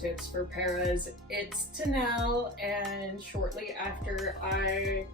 Tips for paras. It's Tanel, and shortly after I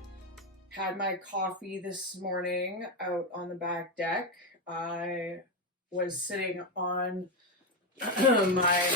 had my coffee this morning out on the back deck, I was sitting on my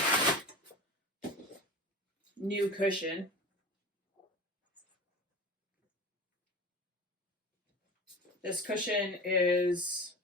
new cushion. This cushion is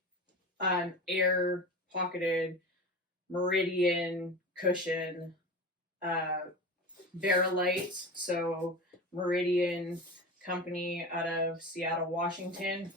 an air pocketed Meridian cushion. Varalite, so Meridian company out of Seattle, Washington.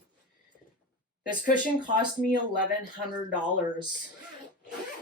This cushion cost me $1,100.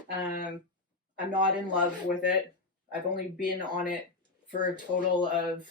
I'm not in love with it. I've only been on it for a total of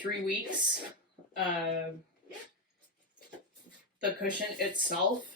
3 weeks. The cushion itself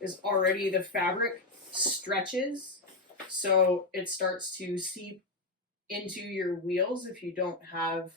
is already, the fabric stretches, so it starts to seep into your wheels if you don't have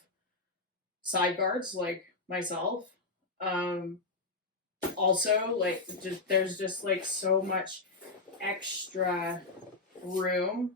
side guards like myself. Also, like, there's just like so much extra room.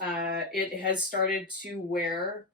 It has started to wear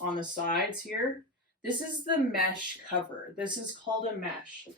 on the sides here. This is the mesh cover. This is called a mesh.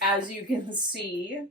As you can see,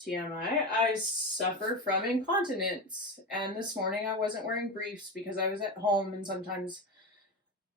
TMI, I suffer from incontinence, and this morning I wasn't wearing briefs because I was at home, and sometimes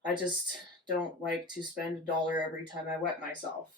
I just don't like to spend $1 every time I wet myself.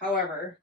However,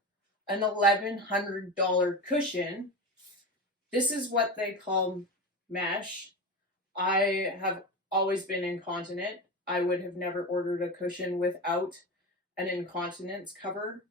an $1,100 cushion, this is what they call mesh. I have always been incontinent. I would have never ordered a cushion without an incontinence cover.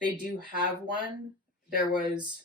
They do have one. There was,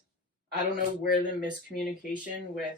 I don't know where the miscommunication with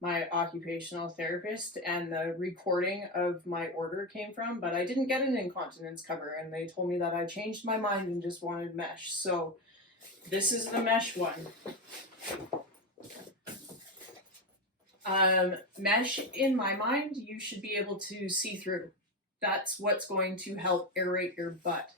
my occupational therapist and the recording of my order came from, but I didn't get an incontinence cover, and they told me that I changed my mind and just wanted mesh. So this is the mesh one. Mesh, in my mind, you should be able to see through. That's what's going to help aerate your butt.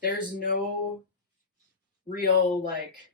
There's no real, like,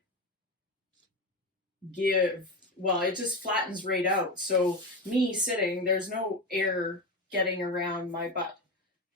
give. Well, it just flattens right out. So me sitting, there's no air getting around my butt.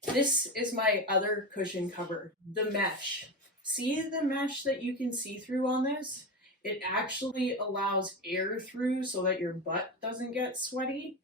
This is my other cushion cover, the mesh. See the mesh that you can see through on this? It actually allows air through so that your butt doesn't get sweaty.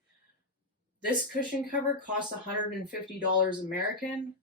This cushion cover costs $150 American.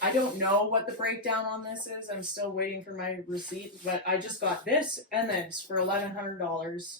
I don't know what the breakdown on this is. I'm still waiting for my receipt, but I just got this and this for $1,100.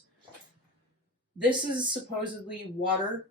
This is supposedly water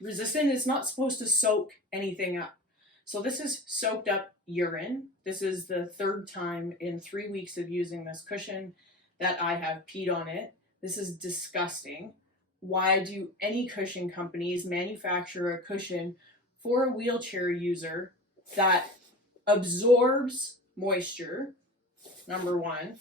resistant. It's not supposed to soak anything up. So this is soaked up urine. This is the third time in 3 weeks of using this cushion that I have peed on it. This is disgusting. Why do any cushion companies manufacture a cushion for a wheelchair user that absorbs moisture, number one?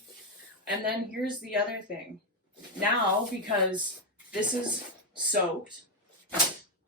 And then here's the other thing. Now, because this is soaked,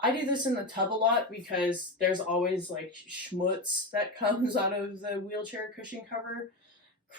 I do this in the tub a lot because there's always like schmutz that comes out of the wheelchair cushion cover,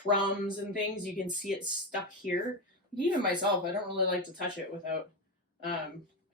crumbs and things. You can see it stuck here. Even myself, I don't really like to touch it without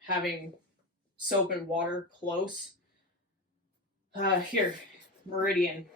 having soap and water close. Here, Meridian.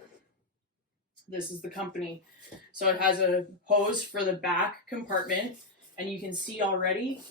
This is the company. So it has a hose for the back compartment, and you can see already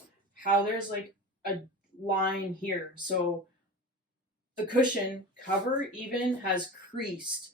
how there's like a line here. So the cushion cover even has creased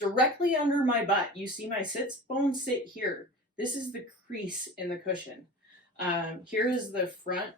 directly under my butt. You see my sits bones sit here. This is the crease in the cushion. Here is the front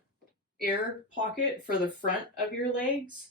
air pocket for the front of your legs.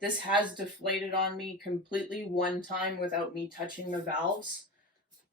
This has deflated on me completely one time without me touching the valves.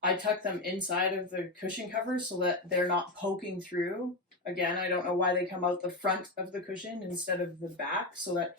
I tuck them inside of the cushion cover so that they're not poking through. Again, I don't know why they come out the front of the cushion instead of the back, so that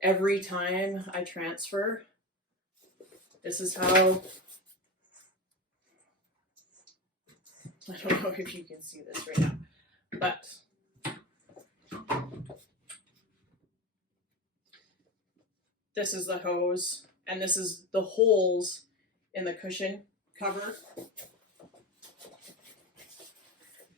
every time I transfer, this is how I don't know if you can see this right now, but this is the hose, and this is the holes in the cushion cover.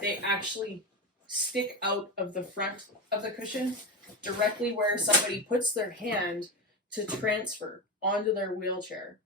They actually stick out of the front of the cushion directly where somebody puts their hand to transfer onto their wheelchair.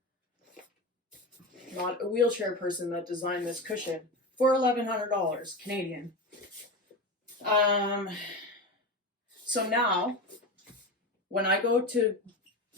Not a wheelchair person that designed this cushion for $1,100 Canadian. So now, when I go to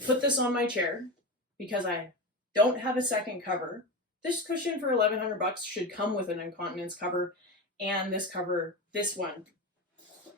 put this on my chair, because I don't have a second cover, this cushion for $1,100 should come with an incontinence cover, and this cover, this one,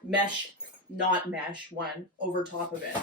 mesh, not mesh one, over top of it.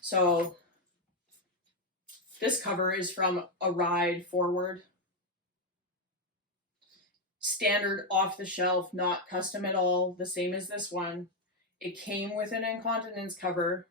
So this cover is from a Ride Forward. Standard, off the shelf, not custom at all, the same as this one. It came with an incontinence cover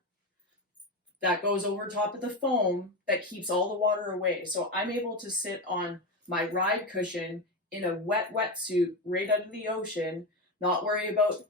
that goes over top of the foam that keeps all the water away. So I'm able to sit on my ride cushion in a wet wetsuit right out of the ocean, not worry about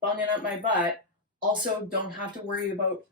bunging up my butt. Also don't have to worry about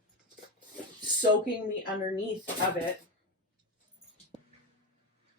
soaking the underneath of it.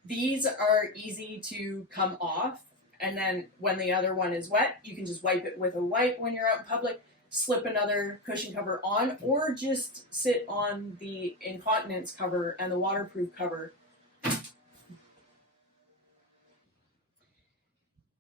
These are easy to come off, and then when the other one is wet, you can just wipe it with a wipe when you're out in public, slip another cushion cover on, or just sit on the incontinence cover and the waterproof cover.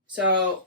So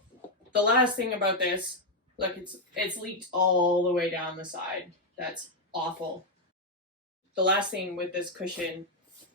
the last thing about this, look, it's leaked all the way down the side. That's awful. The last thing with this cushion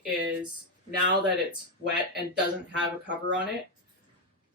is, now that it's wet and doesn't have a cover on it,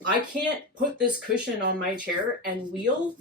I can't put this cushion on my chair and wheel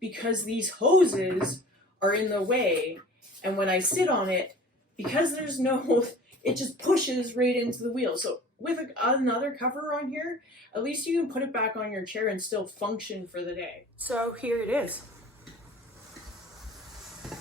because these hoses are in the way. And when I sit on it, because there's no, it just pushes right into the wheel. So with another cover on here, at least you can put it back on your chair and still function for the day. So here it is.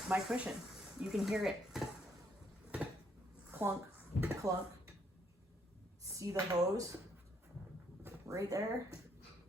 My cushion. You can hear it. Clunk, clunk. See the hose right there?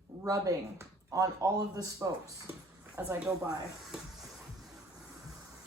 Rubbing on all of the spokes as I go by.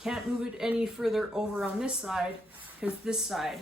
Can't move it any further over on this side because this side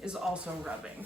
is also rubbing.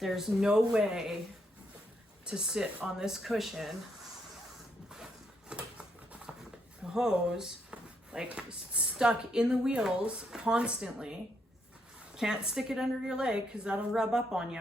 There's no way to sit on this cushion. The hose, like, stuck in the wheels constantly. Can't stick it under your leg because that'll rub up on you.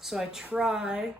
So I try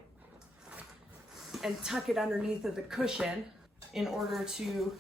and tuck it underneath of the cushion in order to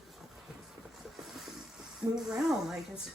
move around. Like, it's,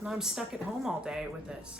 and I'm stuck at home all day with this.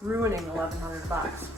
Ruining $1,100.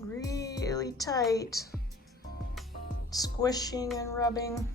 Really tight. Squishing and rubbing.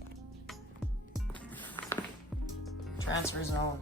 Transfer zone.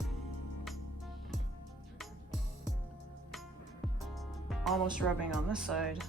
Almost rubbing on this side.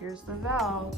Here's the valve.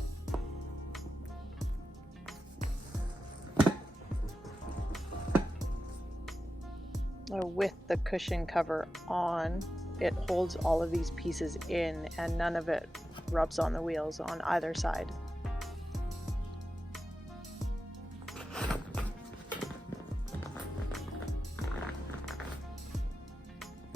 With the cushion cover on, it holds all of these pieces in and none of it rubs on the wheels on either side.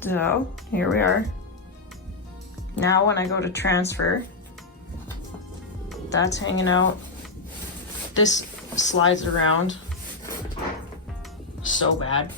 So here we are. Now when I go to transfer, that's hanging out. This slides around so bad.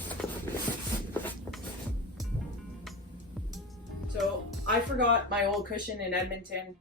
So I forgot my old cushion in Edmonton.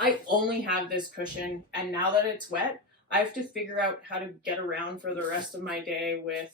I only have this cushion, and now that it's wet, I have to figure out how to get around for the rest of my day with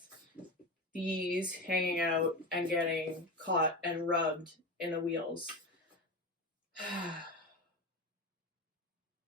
these hanging out and getting caught and rubbed in the wheels.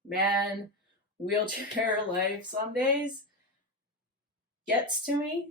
Man, wheelchair life some days gets to me.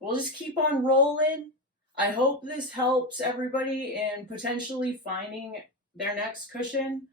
We'll just keep on rolling. I hope this helps everybody in potentially finding their next cushion.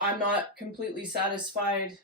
I'm not completely satisfied,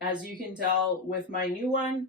as you can tell, with my new one.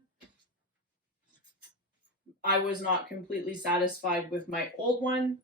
I was not completely satisfied with my old one.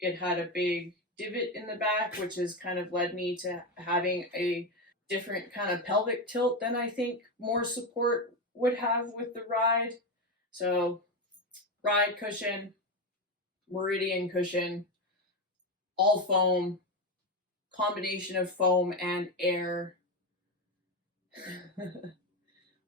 It had a big divot in the back, which has kind of led me to having a different kind of pelvic tilt than I think more support would have with the Ride. So, Ride cushion, Meridian cushion, all foam, combination of foam and air.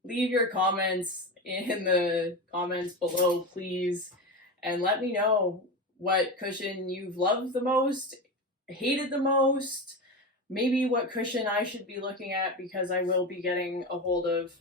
Leave your comments in the comments below, please, and let me know what cushion you've loved the most, hated the most, maybe what cushion I should be looking at, because I will be getting a hold of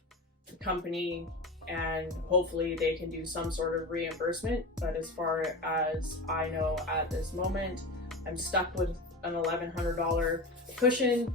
the company and hopefully they can do some sort of reimbursement. But as far as I know at this moment, I'm stuck with an $1,100 cushion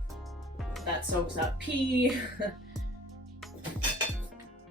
that soaks up pee.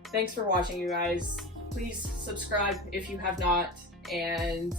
Thanks for watching, you guys. Please subscribe if you have not, and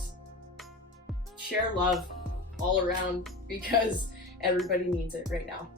share love all around because everybody needs it right now.